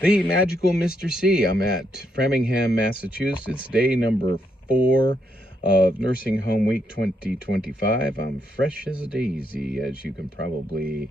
The magical Mr. C. I'm at Framingham, Massachusetts, day number 4 of Nursing Home Week 2025. I'm fresh as a daisy, as you can probably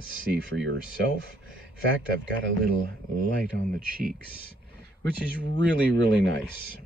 see for yourself. In fact, I've got a little light on the cheeks, which is really, really nice.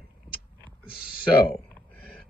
So,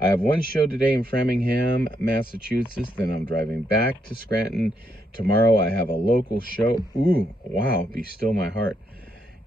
I have one show today in Framingham, Massachusetts. Then I'm driving back to Scranton. Tomorrow I have a local show. Ooh, wow, be still my heart.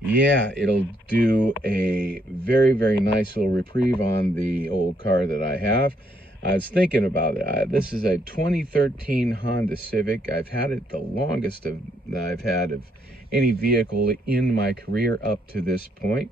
Yeah, it'll do a very, very nice little reprieve on the old car that I have. I was thinking about it. This is a 2013 Honda Civic. I've had it the longest that I've had of any vehicle in my career up to this point.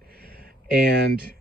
And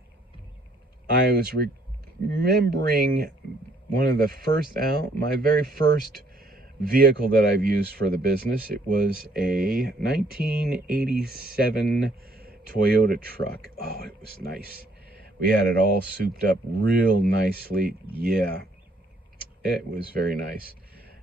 I was remembering one of the first my very first vehicle that I've used for the business. It was a 1987 Toyota truck. Oh, it was nice. We had it all souped up real nicely. Yeah, it was very nice.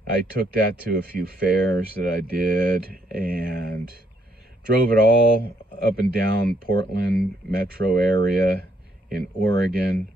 I took that to a few fairs that I did and drove it all up and down Portland metro area in Oregon.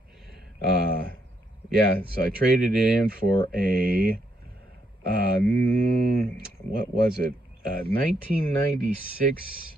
Yeah, so I traded it in for a what was it? 1996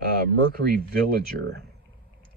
Mercury Villager,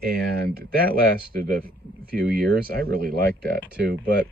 and that lasted a few years. I really liked that too, but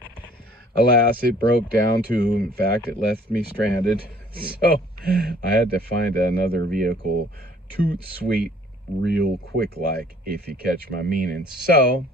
alas, it broke down too. In fact, it left me stranded. So I had to find another vehicle, toot sweet, real quick, like, if you catch my meaning. So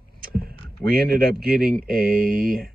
we ended up getting a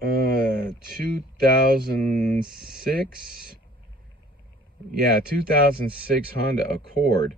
2006 Honda Accord.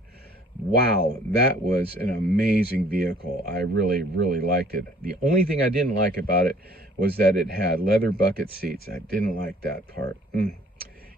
Wow, that was an amazing vehicle. I really, really liked it. The only thing I didn't like about it was that it had leather bucket seats. I didn't like that part.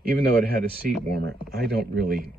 Even though it had a seat warmer, I don't really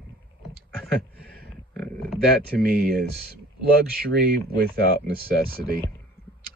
that to me is luxury without necessity.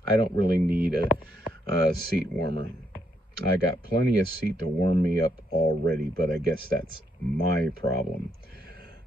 I don't really need a seat warmer. I got plenty of seat to warm me up already, but I guess that's my problem.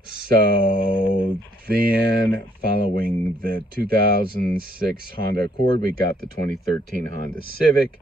So then, following the 2006 Honda Accord, we got the 2013 Honda Civic,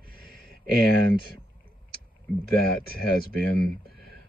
and that has been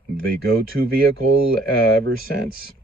the go-to vehicle ever since.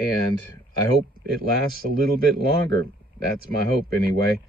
And I hope it lasts a little bit longer. That's my hope anyway.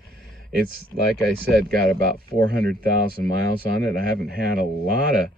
It's, like I said, got about 400,000 miles on it. I haven't had a lot of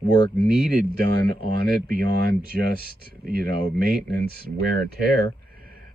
work needed done on it beyond just, maintenance, wear and tear.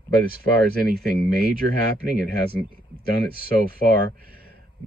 But as far as anything major happening, it hasn't done it so far.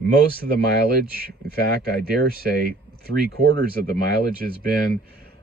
Most of the mileage, in fact, I dare say 3/4 of the mileage has been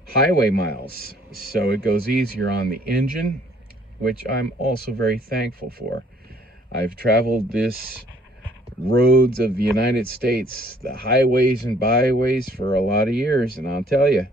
highway miles. So it goes easier on the engine, which I'm also very thankful for. I've traveled this roads of the United States, the highways and byways, for a lot of years, and I'll tell you,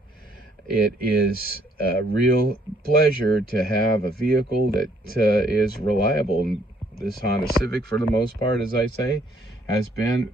it is a real pleasure to have a vehicle that is reliable. And this Honda Civic, for the most part, as I say, has been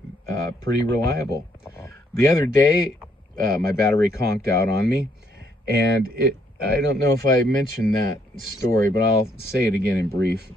pretty reliable. The other day, my battery conked out on me, and I don't know if I mentioned that story, but I'll say it again in brief.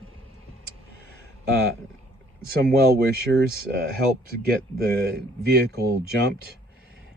Some well-wishers helped get the vehicle jumped,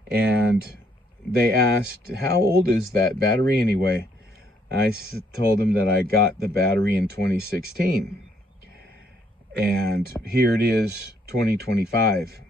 and they asked, how old is that battery anyway? I told them that I got the battery in 2016, and here it is, 2025.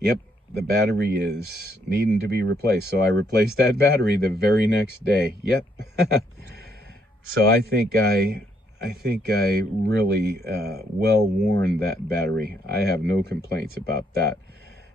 Yep, the battery is needing to be replaced, so I replaced that battery the very next day. Yep. So I think I really well worn that battery. I have no complaints about that.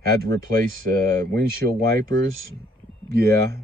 Had to replace windshield wipers. Yeah.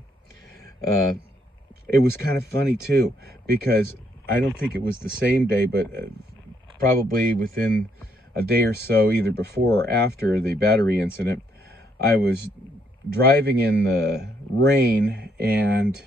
It was kind of funny too, because I don't think it was the same day, but probably within a day or so, either before or after the battery incident, I was driving in the rain and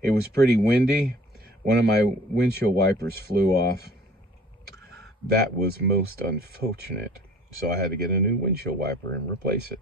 it was pretty windy. One of my windshield wipers flew off. That was most unfortunate. So I had to get a new windshield wiper and replace it,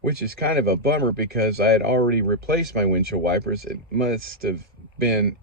which is kind of a bummer because I had already replaced my windshield wipers. It must have been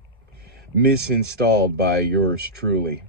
misinstalled by yours truly.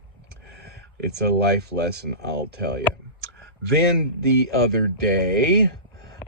It's a life lesson, I'll tell you. Then the other day,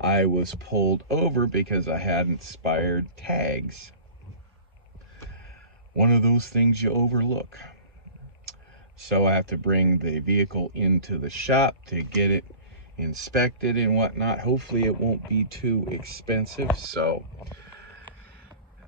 I was pulled over because I hadn't expired tags. One of those things you overlook. So I have to bring the vehicle into the shop to get it inspected and whatnot. Hopefully it won't be too expensive. So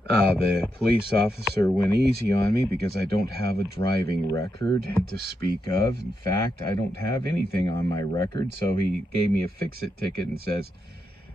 the police officer went easy on me because I don't have a driving record to speak of. In fact, I don't have anything on my record. So he gave me a fix-it ticket and says,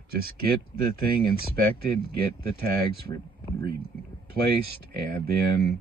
just get the thing inspected, get the tags replaced, and then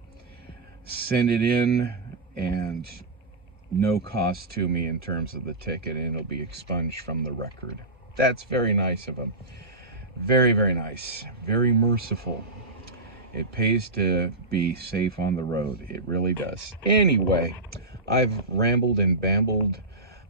send it in, and no cost to me in terms of the ticket, and it'll be expunged from the record. That's very nice of him. Very, very nice. Very merciful. It pays to be safe on the road. It really does. Anyway, I've rambled and bambled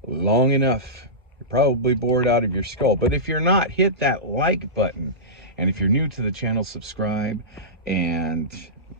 long enough. You're probably bored out of your skull. But if you're not, hit that like button. And if you're new to the channel, subscribe and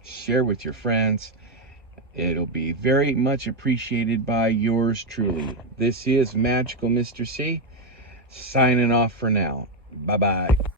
share with your friends. It'll be very much appreciated by yours truly. This is Magical Mr. C, signing off for now. Bye-bye.